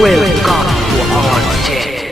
Welcome to our channel.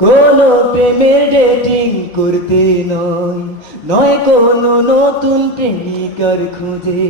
কোনো প্রেমের dating করতে নয়, নয় কোনো নতুন প্রেমিকার খুঁজে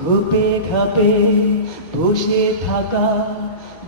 ঘুপে খাপে বসে থাকা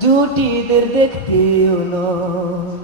জুটিদের দেখতেও নয়,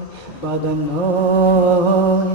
বাগান নয়,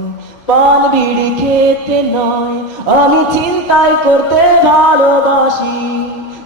পান বিড়ি খেতে নয়, আমি চিন্তাই করতে ভালোবাসি,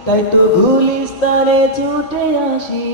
তাই তো গুলিস্তানে ছুটে আসি।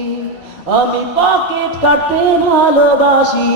আমি পকেট কাটতে ভালোবাসি,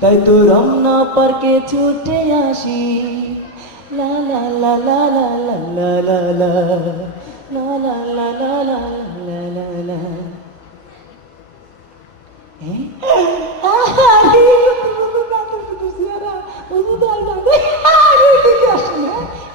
তাই তো রমনা পার্কে ছুটে আসি। লা লা লা লা লা লা লা লা লা লা লা লা লা লা লা লা।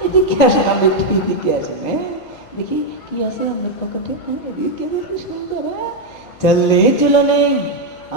এদিকে আসেন, আমি একটু এদিকে আসেন। দেখি কি আছে আপনার পকেটে। সুন্দর চললে চলো নেই,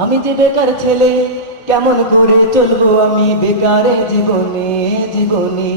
আমি যে বেকার ছেলে, কেমন করে চলবো আমি বেকারে জীবনে জীবনে।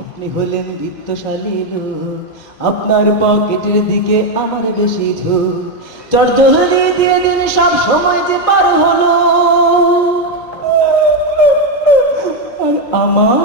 আপনি হলেন বিত্তশালী লোক, আপনার পকেটের দিকে আমার বেশি ঝোঁক। চটজলদি দিয়ে দিন সব সময় যে পার হলো, আর আমার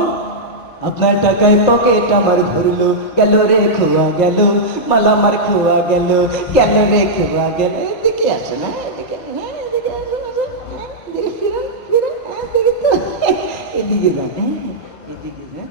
আপনার টাকায় পকেট আমার ভরলো, গেল রে খোয়া গেল, মালা আমার খোয়া গেল, গেল রে খোয়া গেল। এদিকে আসে না, এদিকে এদিকে আসুন, আসুন, এদিকে ফিরুন ফিরুন, এদিকে তো এদিকে যান, এদিকে যান।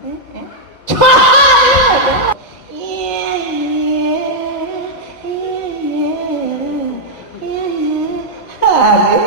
আরে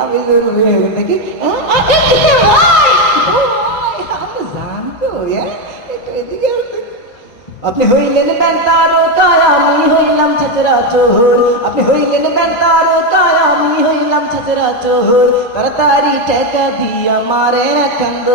আমি দেখি আপনি হইলেন তারকায়, আমি হইলাম ছাচরা চোর। আপনি হইলেন তারকায়, আমি হইলাম ছাচরা চোর। তাড়াতাড়ি টাকা দিয়া মারে কান্দ।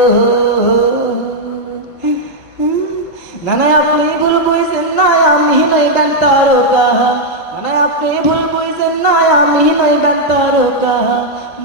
না না আপনি ভুল বুঝছেন না, আমি নইবেন তারকা। না না আপনি ভুল বুঝছেন না, আমি নইবেন তারকা।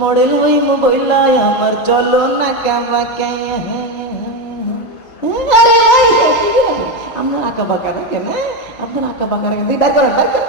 মডেল হইম বইলাই আমার চলো না কামা কাইয়া। আপনার আঁকা বাঁকা রাখেন, আপনার আঁকা বাঁকা রাখেন। বাইর করেন, বাইর করেন,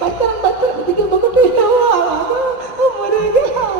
বাইর করেন, বাইর করেন। এদিকে বকটে মরে গেলাম।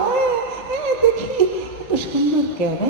দেখি এত সুন্দর কেন,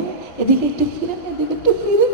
এদিকে একটু ফিরেন, এদিকে একটু ফিরেন।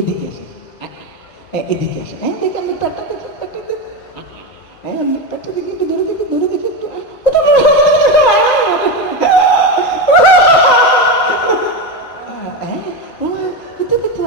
এদিকে আসেন, এদিকে আসেন, দেখি আমি পেটটা দেখি, পেটটা দেখি, আমি পেটটা দেখি, একটু ধরে দেখি, ধরে দেখি একটু।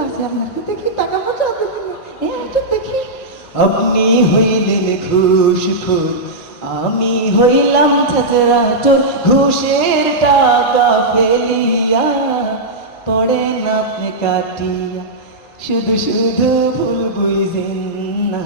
আছে আপনার দেখি, টাকা পয়সা আছে দেখি। আপনি হইলেন ঘুষখোর, আমি হইলাম ছাচরা চোর। ঘুষের টাকা ফেলিয়া পড়েন আপনি কাটিয়া, শুধু শুধু ভুল বুঝেন না,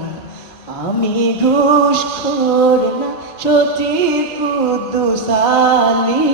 আমি ঘুষখোর না, সত্যি কুদ্দুসালি,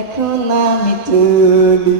এখন আমি চলি।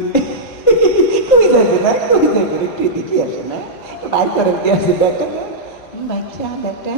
কই যাবে না, কই যাবে, একটু এদিকে আসে না, বাইর করেন কে আছে ব্যাগটা, বাচ্চা ব্যাগটা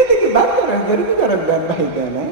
এদিকে বাইর করেন, জরুরি করেন ব্যাগ ভাইটা না।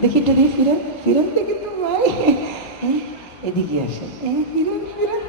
দেখি একটু দিয়ে ফিরেন, ফিরেন দেখি তো ভাই, এদিকে আসেন, ফিরেন ফিরেন,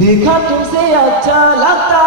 देखा तुमसे अच्छा लगता,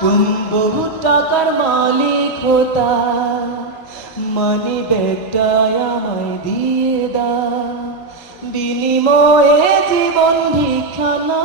तुम बहुत টাকার মালিক होता, মানি ব্যাগটা আমায় দিয়ে দাও, বিনিময়ে জীবন ভিক্ষা না।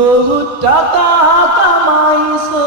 বহু টাকা কামাইছো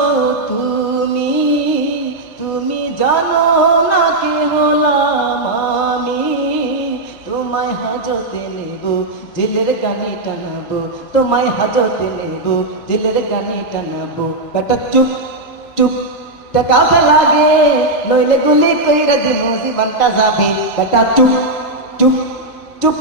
তুমি, তুমি জানো না কে হলাম আমি। তোমায় হাজতে নেব, জেলের গানি টানাবো, তোমায় হাজতে নেব, জেলের গানি টানাবো। বেটা চুপ চুপ, টাকা লাগে, নইলে গুলি কইরা দিন জীবনটা যাবে। বেটা চুপ চুপ চুপ,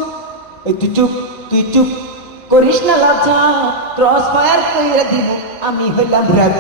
এই তুই চুপ, তুই চুপ করিস না লজ্জা, ক্রস ফায়ার কইরা দিব, আমি হইলাম র‍্যাব।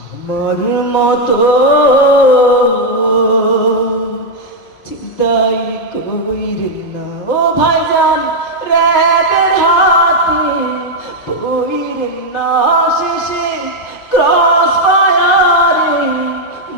আমার মতো চিন্তাই কইরেন না ও ভাইজান র্যাবের হাতে পইরেন না শেষে ক্রস ফায়ারে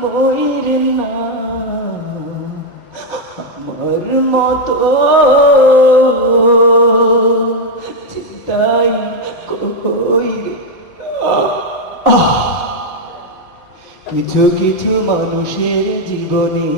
মইরেন না আমার মতো চিন্তাই কইরেন না। কিছু কিছু মানুষের জীবনে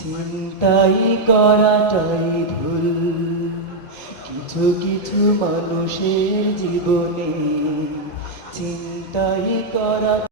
চিন্তাই করাটাই ভুল, কিছু কিছু মানুষের জীবনে চিন্তাই করা